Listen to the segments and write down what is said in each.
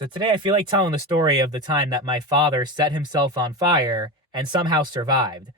So today I feel like telling the story of the time that my father set himself on fire and somehow survived.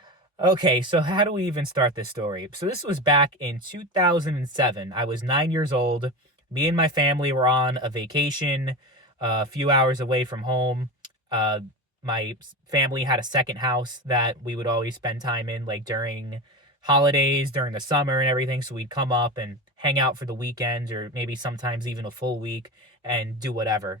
Okay, so how do we even start this story? So this was back in 2007. I was 9 years old. Me and my family were on a vacation a few hours away from home. Uh, my family had a second house that we would always spend time in, like during holidays, during the summer and everything. So we'd come up and hang out for the weekend or maybe sometimes even a full week and do whatever,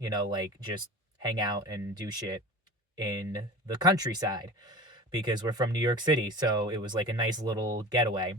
like just hang out and do shit in the countryside because we're from New York City. So it was like a nice little getaway.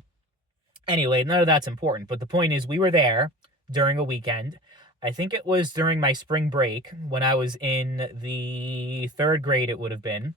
Anyway, none of that's important. But the point is, we were there during a weekend. I think it was during my spring break when I was in the third grade, it would have been.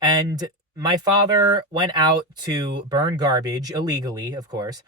And my father went out to burn garbage illegally, of course.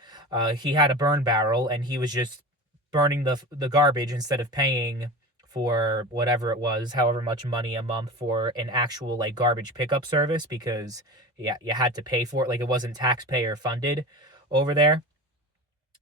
He had a burn barrel and he was just burning the garbage instead of paying for whatever it was, however much money a month for an actual like garbage pickup service because yeah, you had to pay for it. Like it wasn't taxpayer funded over there.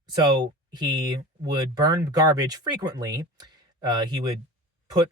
So he would burn garbage frequently. He would put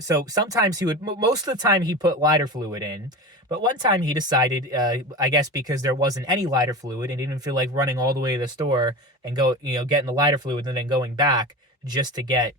so sometimes he would most of the time he put lighter fluid in, but one time he decided, I guess because there wasn't any lighter fluid and he didn't feel like running all the way to the store and go, getting the lighter fluid and then going back just to get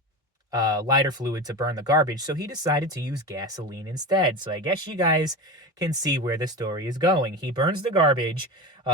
lighter fluid to burn the garbage. So he decided to use gasoline instead. So I guess you guys can see where the story is going. He burns the garbage,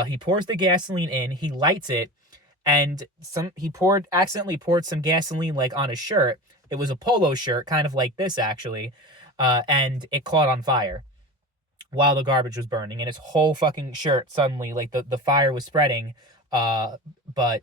he pours the gasoline in, he lights it, and he accidentally poured some gasoline like on his shirt. It was a polo shirt, kind of like this actually, and it caught on fire while the garbage was burning, and his whole fucking shirt suddenly, like the fire was spreading. But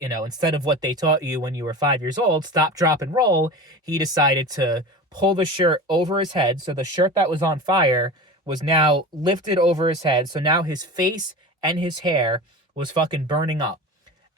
instead of what they taught you when you were 5 years old, stop, drop, and roll, he decided to pull the shirt over his head. So the shirt that was on fire was now lifted over his head. So now his face and his hair was fucking burning up.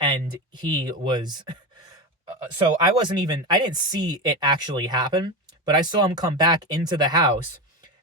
And he was so I didn't see it actually happen, but I saw him come back into the house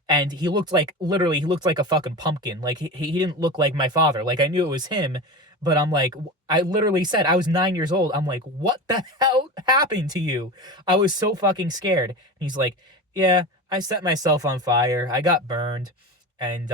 and he looked like literally he looked like a fucking pumpkin. Like he didn't look like my father. Like I knew it was him, but I'm like I literally said I was 9 years old. I'm like, what the hell happened to you? I was so fucking scared. And he's like, yeah, I set myself on fire. I got burned, and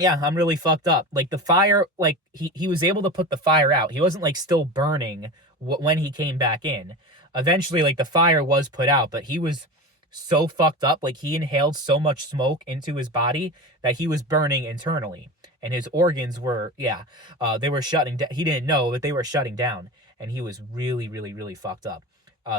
yeah, I'm really fucked up. Like the fire, like he was able to put the fire out. He wasn't like still burning when he came back in. Eventually, like the fire was put out, but he was so fucked up. Like he inhaled so much smoke into his body that he was burning internally, and his organs were they were shutting down. He didn't know, but they were shutting down, and he was really, really, really fucked up.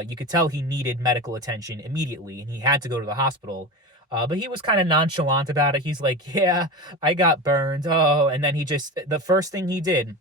You could tell he needed medical attention immediately, and he had to go to the hospital. But he was kind of nonchalant about it. He's like, yeah, I got burned. Oh, and then the first thing he did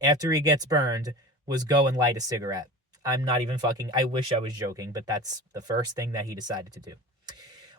after he gets burned was go and light a cigarette. I'm not even fucking, I wish I was joking, but that's the first thing that he decided to do.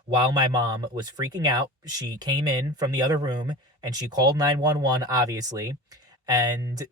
While my mom was freaking out, she came in from the other room and she called 911, obviously. And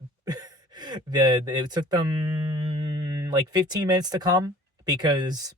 it took them like 15 minutes to come because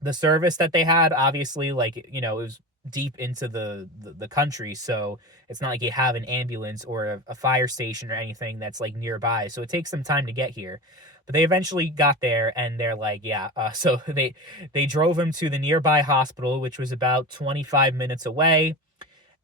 the service that they had, obviously, like, it was deep into the country, so it's not like you have an ambulance or a fire station or anything that's like nearby, so it takes some time to get here. But they eventually got there and they're like, yeah, so they drove him to the nearby hospital, which was about 25 minutes away.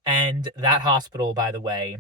And that hospital, by the way,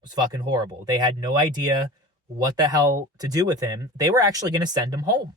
was fucking horrible. They had no idea what the hell to do with him. They were actually going to send him home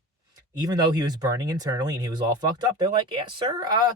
even though he was burning internally and he was all fucked up. They're like, yeah, sir,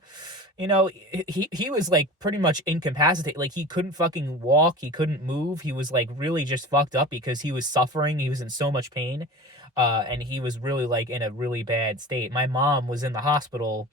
he was like pretty much incapacitated. Like he couldn't fucking walk, he couldn't move. He was like really just fucked up because he was suffering. He was in so much pain. And he was really like in a really bad state. My mom was in the hospital.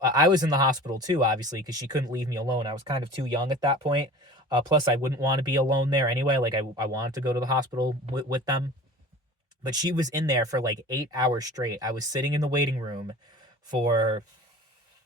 I was in the hospital too, obviously, because she couldn't leave me alone. I was kind of too young at that point. Plus, I wouldn't want to be alone there anyway. Like I wanted to go to the hospital with them, but she was in there for like 8 hours straight. I was sitting in the waiting room for,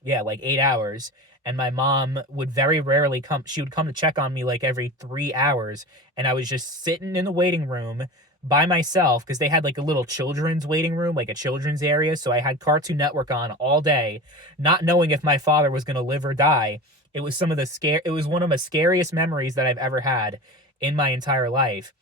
yeah, like 8 hours. And my mom would very rarely come. She would come to check on me like every 3 hours. And I was just sitting in the waiting room by myself because they had like a little children's waiting room, like a children's area. So I had Cartoon Network on all day, not knowing if my father was going to live or die. It was it was one of the scariest memories that I've ever had in my entire life.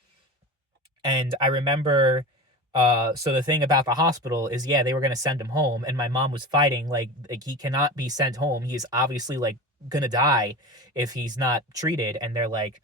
And I remember So the thing about the hospital is, yeah, they were gonna send him home, and my mom was fighting like he cannot be sent home. He is obviously like gonna die if he's not treated. And they're like,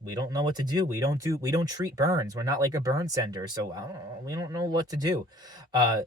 we don't know what to do. We don't treat burns. We're not like a burn center, so I don't know, we don't know what to do. Uh,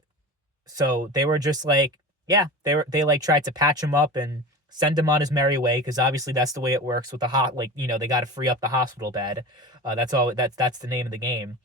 so they were just like, yeah, they like tried to patch him up and send him on his merry way, because obviously that's the way it works with the hot, like, they got to free up the hospital bed. That's all. That's the name of the game.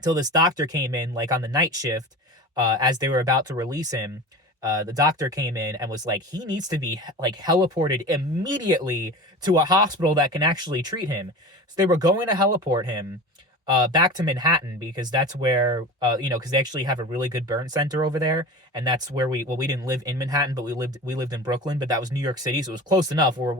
Till this doctor came in like on the night shift, as they were about to release him. The doctor came in and was like, he needs to be like heliported immediately to a hospital that can actually treat him. So they were going to heliport him back to Manhattan, because that's where, because they actually have a really good burn center over there, and that's where we didn't live in Manhattan, but we lived in Brooklyn, but that was New York City, so it was close enough where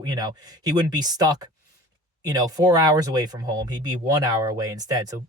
he wouldn't be stuck 4 hours away from home. He'd be 1 hour away instead, so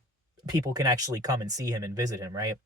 people can actually come and see him and visit him, right?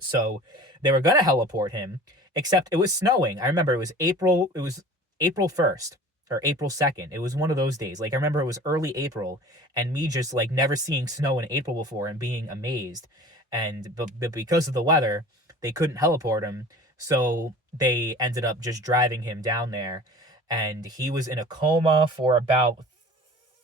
So they were gonna heliport him, except it was snowing. I remember it was April. It was April 1st or April 2nd. It was one of those days. Like, I remember it was early April, and me just like never seeing snow in April before and being amazed. But because of the weather, they couldn't heliport him, so they ended up just driving him down there, and he was in a coma for about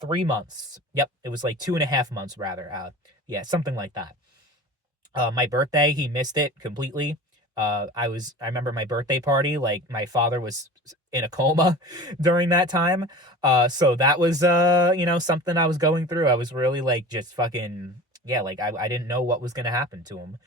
3 months. Yep, it was like 2.5 months rather. Yeah, something like that. My birthday, he missed it completely. I remember my birthday party, like my father was in a coma during that time. So that was, something I was going through. I was really like just fucking, yeah, like I didn't know what was going to happen to him.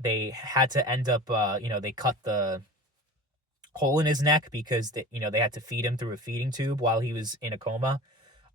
They had to end up, they cut the hole in his neck because they had to feed him through a feeding tube while he was in a coma.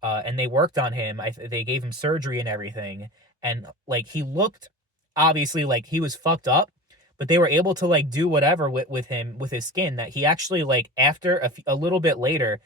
And they worked on him. They gave him surgery and everything, and like he looked obviously like he was fucked up, but they were able to like do whatever with him with his skin, that he actually like after a little bit later,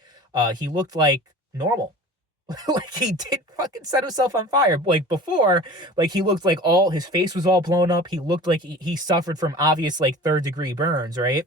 he looked like normal. Like he did fucking set himself on fire. Like before, like he looked like all his face was all blown up. He looked like he suffered from obvious like third-degree burns, right?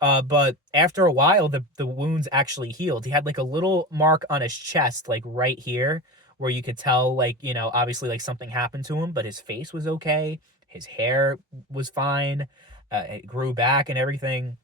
But after a while, the wounds actually healed. He had like a little mark on his chest, like right here, where you could tell, like, obviously like something happened to him, but his face was okay. His hair was fine. It grew back and everything.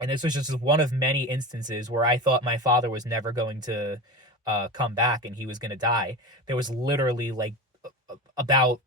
And this was just one of many instances where I thought my father was never going to come back and he was going to die. There was literally like about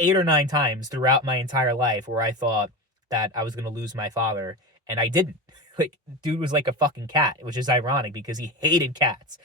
8 or 9 times throughout my entire life where I thought that I was gonna lose my father, and I didn't. Like, dude was like a fucking cat, which is ironic because he hated cats,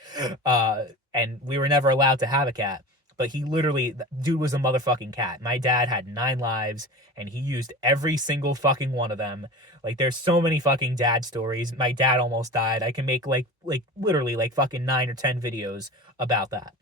and we were never allowed to have a cat. But he literally, dude was a motherfucking cat. My dad had 9 lives, and he used every single fucking one of them. Like, there's so many fucking dad stories. My dad almost died. I can make like literally like fucking 9 or 10 videos about that.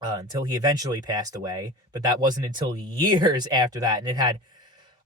Until he eventually passed away. But that wasn't until years after that. And it had,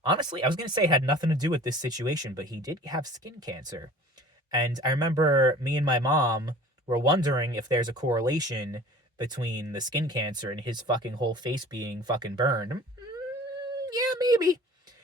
honestly, I was going to say it had nothing to do with this situation, but he did have skin cancer. And I remember me and my mom were wondering if there's a correlation between the skin cancer and his fucking whole face being fucking burned. Yeah, maybe.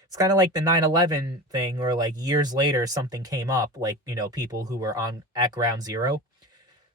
It's kind of like the 9/11 thing, where like years later something came up, like, people who were on at ground zero.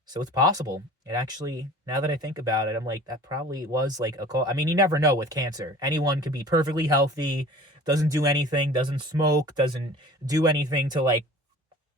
So it's possible. It actually, now that I think about it, I'm like, that probably was like a call. I mean, you never know with cancer. Anyone could be perfectly healthy, doesn't do anything, doesn't smoke, doesn't do anything to like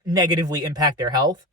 negatively impact their health,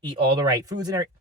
eat all the right foods and everything,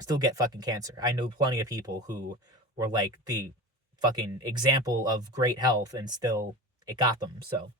still get fucking cancer. I know plenty of people who were like the fucking example of great health and still it got them. So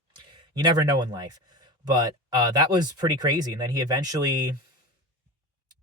you never know in life. But that was pretty crazy. And then he eventually,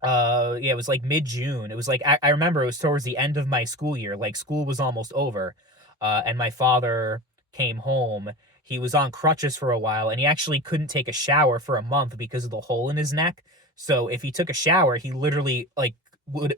yeah, it was like mid-June. It was like I remember it was towards the end of my school year. Like school was almost over. And my father came home. He was on crutches for a while, and he actually couldn't take a shower for a month because of the hole in his neck. So if he took a shower, he literally like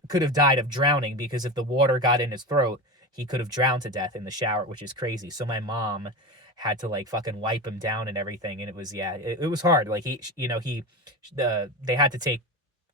could have died of drowning, because if the water got in his throat, he could have drowned to death in the shower, which is crazy. So my mom had to like fucking wipe him down and everything, and it was, yeah, it was hard. Like they had to take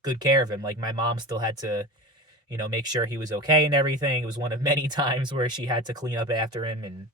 good care of him. Like my mom still had to, make sure he was okay and everything. It was one of many times where she had to clean up after him and,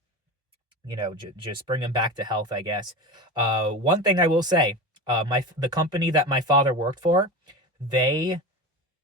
just bring him back to health, I guess. One thing I will say, the company that my father worked for, they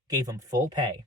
gave him full pay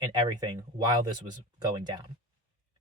and everything while this was going down.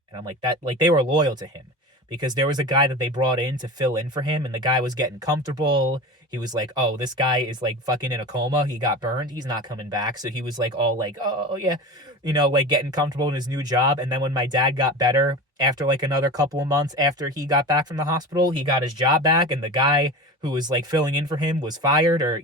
And I'm like, that, like, they were loyal to him because there was a guy that they brought in to fill in for him, and the guy was getting comfortable. He was like, oh, this guy is like fucking in a coma. He got burned. He's not coming back. So he was like, all like, oh, yeah, like getting comfortable in his new job. And then when my dad got better after like another couple of months after he got back from the hospital, he got his job back. And the guy who was like filling in for him was fired, or,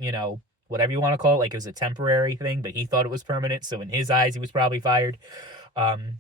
whatever you want to call it. Like, it was a temporary thing, but he thought it was permanent. So in his eyes, he was probably fired. Um,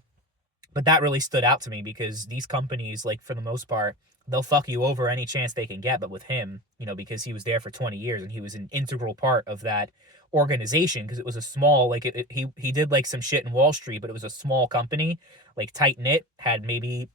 but that really stood out to me because these companies, like, for the most part, they'll fuck you over any chance they can get. But with him, because he was there for 20 years and he was an integral part of that organization, because it was a small, like, he did like some shit in Wall Street, but it was a small company, like tight knit, had maybe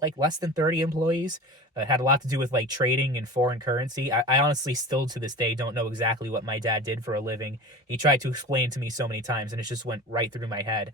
like less than 30 employees. Had a lot to do with like trading and foreign currency. I honestly still to this day don't know exactly what my dad did for a living. He tried to explain to me so many times and it just went right through my head.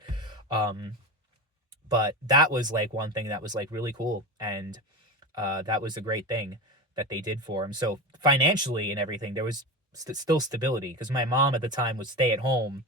But that was like one thing that was like really cool. And that was a great thing that they did for him. So financially and everything, there was still stability because my mom at the time would stay at home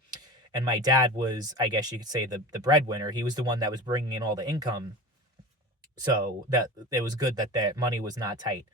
and my dad was, I guess you could say, the breadwinner. He was the one that was bringing in all the income. So that it was good that that money was not tight,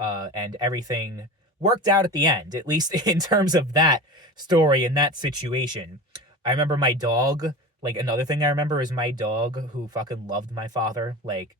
and everything worked out at the end, at least in terms of that story and that situation. I remember my dog. Like, another thing I remember is my dog who fucking loved my father. Like,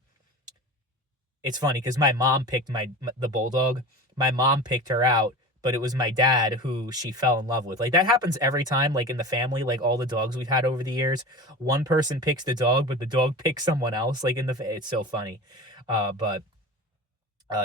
it's funny because my mom picked the bulldog. My mom picked her out, but it was my dad who she fell in love with. Like, that happens every time, like in the family, like all the dogs we've had over the years. One person picks the dog, but the dog picks someone else. Like, it's so funny. But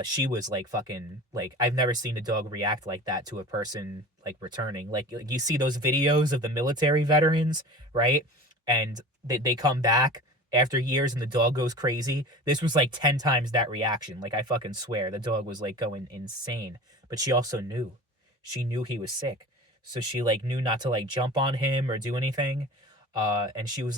she was like fucking, like, I've never seen a dog react like that to a person like returning. Like, you see those videos of the military veterans, right? And they come back after years and the dog goes crazy. This was like 10 times that reaction. Like, I fucking swear the dog was like going insane. But she also knew. She knew he was sick. So she like knew not to like jump on him or do anything. And she was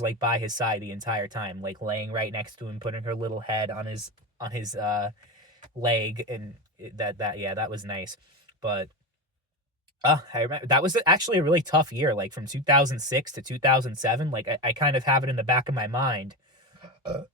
like by his side the entire time, like laying right next to him, putting her little head on his leg, and yeah, that was nice. But I remember that was actually a really tough year, like from 2006 to 2007. Like, I kind of have it in the back of my mind,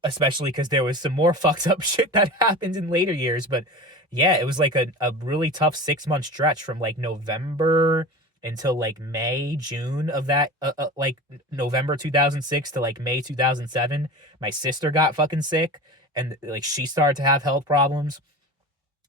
especially because there was some more fucked up shit that happened in later years. But yeah, it was like a really tough 6 month stretch from like November until like May, June of that, like November 2006 to like May 2007. My sister got fucking sick and like she started to have health problems.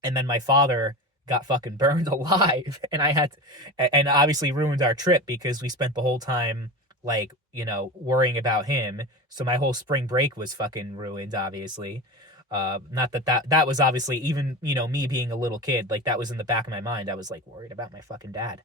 And then my father got fucking burned alive. And and obviously ruined our trip because we spent the whole time like, worrying about him. So my whole spring break was fucking ruined, obviously. Not that was obviously, even, me being a little kid, like that was in the back of my mind. I was like worried about my fucking dad.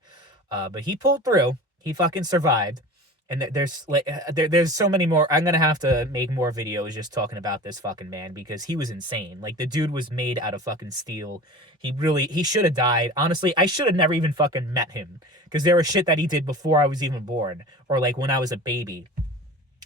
But he pulled through. He fucking survived. And there's like there's so many more. I'm gonna have to make more videos just talking about this fucking man because he was insane. Like, the dude was made out of fucking steel. He should have died. Honestly, I should have never even fucking met him because there was shit that he did before I was even born, or like when I was a baby,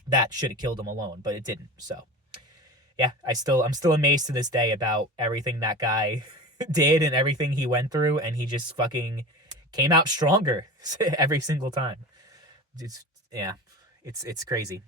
that should have killed him alone, but it didn't. So yeah, I'm still amazed to this day about everything that guy did and everything he went through, and he just fucking came out stronger every single time. It's, yeah, it's crazy.